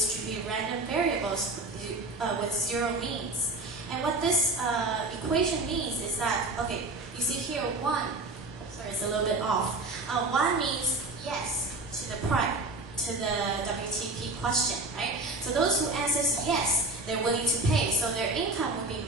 distribute random variables with zero means. And what this equation means is that, okay, you see here 1, sorry, it's a little bit off. 1 means yes to the price, to the WTP question, right? So those who answers yes, they're willing to pay. So their income will be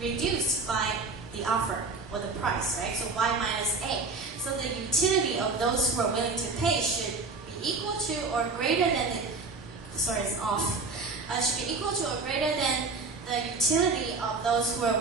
reduced by the offer or the price, right? So y minus a. So the utility of those who are willing to pay should be equal to or greater than the, sorry, it's off. Should be equal to or greater than the utility of those who are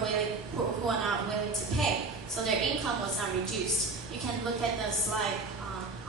not willing to pay. So their income was not reduced. You can look at the slide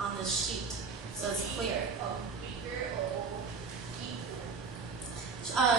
on the sheet, so it's clear.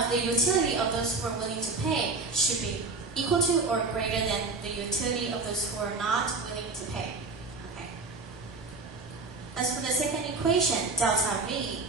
The utility of those who are willing to pay should be equal to or greater than the utility of those who are not willing to pay. Okay. As for the second equation, delta V,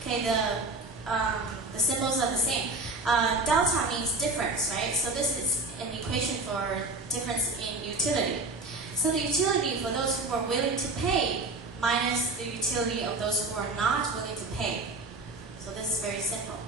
okay, the symbols are the same. Delta means difference, right? So this is an equation for difference in utility. So the utility for those who are willing to pay minus the utility of those who are not willing to pay. So this is very simple.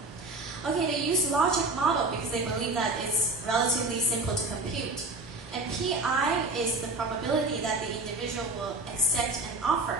Okay, they use logic model because they believe that it's relatively simple to compute. And PI is the probability that the individual will accept an offer.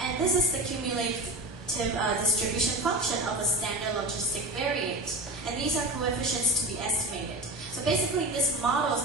And this is the cumulative distribution function of a standard logistic variate. And these are coefficients to be estimated. So basically this model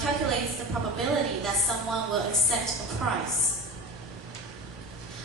calculates the probability that someone will accept a price.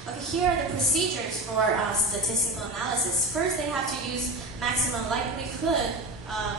Okay, here are the procedures for statistical analysis. First, they have to use maximum likelihood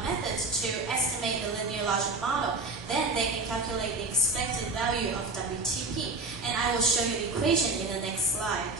method to estimate the linear logic model. Then they can calculate the expected value of WTP. And I will show you the equation in the next slide.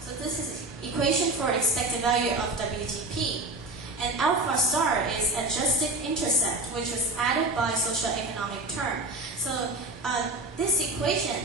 So this is equation for expected value of WTP. And alpha star is adjusted intercept, which was added by socioeconomic term. So this equation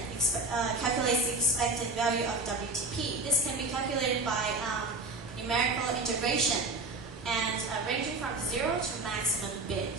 calculates the expected value of WTP. This can be calculated by numerical integration and ranging from 0 to maximum bid.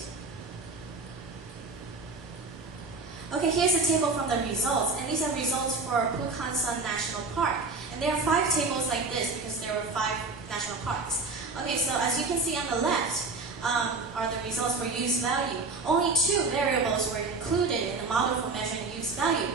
Okay, here's a table from the results, and these are results for Pukhansan National Park. And there are 5 tables like this because there were 5 national parks. Okay, so as you can see on the left are the results for use value. Only 2 variables were included in the model for measuring use value,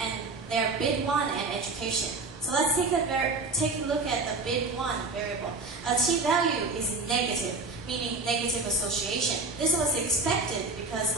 and they are bid 1 and education. So let's take a look at the bid 1 variable. A t-value is negative, meaning negative association. This was expected because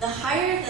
the higher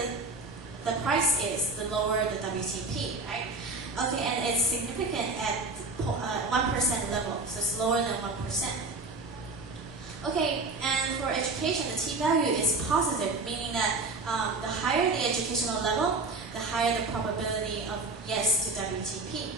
the price is, the lower the WTP, right? Okay, and it's significant at 1% level, so it's lower than 1%. Okay, and for education, the t-value is positive, meaning that the higher the educational level, the higher the probability of yes to WTP.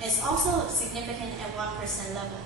It's also significant at 1% level.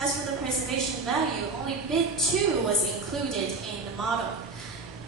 As for the preservation value, only bid 2 was included in the model,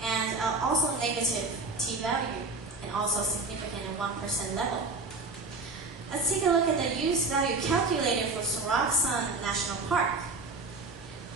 and also negative t-value, and also significant at 1% level. Let's take a look at the use value calculated for Soraksan National Park.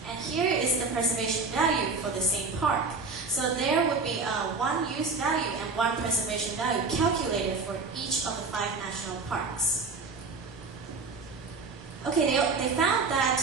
And here is the preservation value for the same park. So there would be 1 use value and 1 preservation value calculated for each of the 5 national parks. Okay, they found that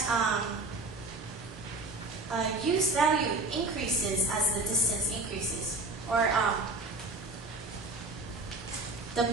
use value increases as the distance increases, or the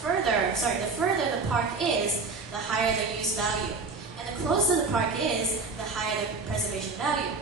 further the park is, the higher the use value. And the closer the park is, the higher the preservation value.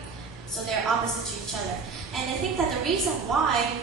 So they're opposite to each other. And I think that the reason why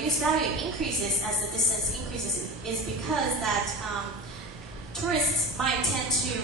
use value increases as the distance increases is because that tourists might tend to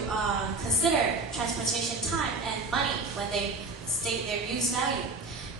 consider transportation time and money when they state their use value.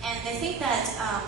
And they think that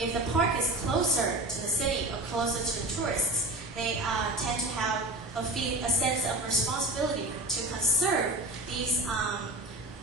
if the park is closer to the city or closer to the tourists, they tend to have a sense of responsibility to conserve these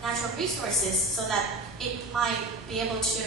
natural resources so that it might be able to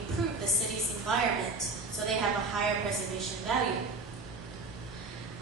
improve the city's environment, so they have a higher preservation value.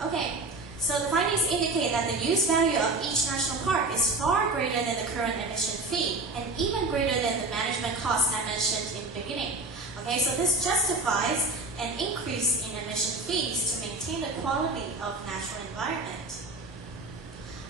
Okay, so the findings indicate that the use value of each national park is far greater than the current admission fee, and even greater than the management costs I mentioned in the beginning. Okay, so this justifies an increase in admission fees to maintain the quality of natural environment.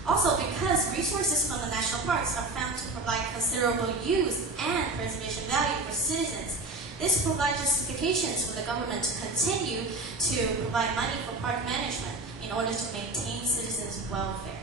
Also, because resources from the national parks are found to provide considerable use and preservation value for citizens, this provides justifications for the government to continue to provide money for park management in order to maintain citizens' welfare.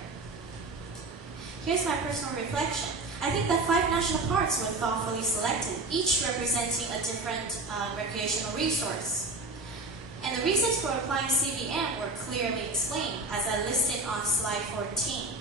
Here's my personal reflection. I think that 5 national parks were thoughtfully selected, each representing a different recreational resource. And the reasons for applying CBM were clearly explained, as I listed on slide 14.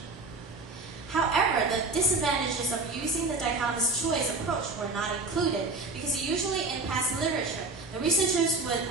However, the disadvantages of using the dichotomous choice approach were not included, because usually in past literature, the researchers would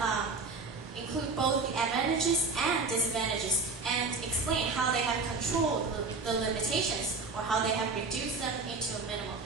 include both the advantages and disadvantages and explain how they have controlled the limitations or how they have reduced them into a minimum.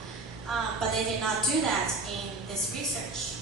But they did not do that in this research.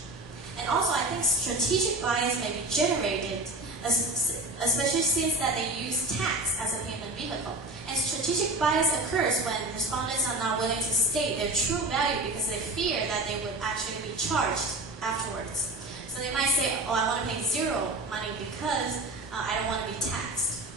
And also, I think strategic bias may be generated, especially since that they use tax as a payment vehicle. And strategic bias occurs when respondents are not willing to state their true value because they fear that they would actually be charged afterwards. So they might say, oh, I want to pay 0 money because I don't want to be taxed.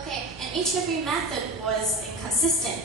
Okay, and each review method was inconsistent.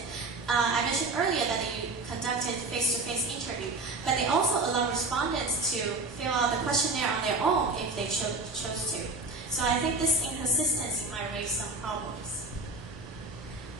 I mentioned earlier that they conducted face-to-face interview, but they also allowed respondents to fill out the questionnaire on their own if they chose to. So I think this inconsistency might raise some problems.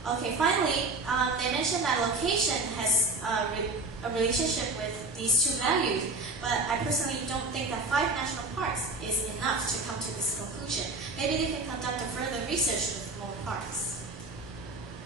Okay, finally, they mentioned that location has a relationship with these 2 values, but I personally don't think that 5 national parks is enough to come to this conclusion. Maybe they can conduct a further research with more parks.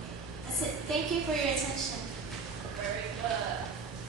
Okay, that's it. Thank you for your attention. Very good.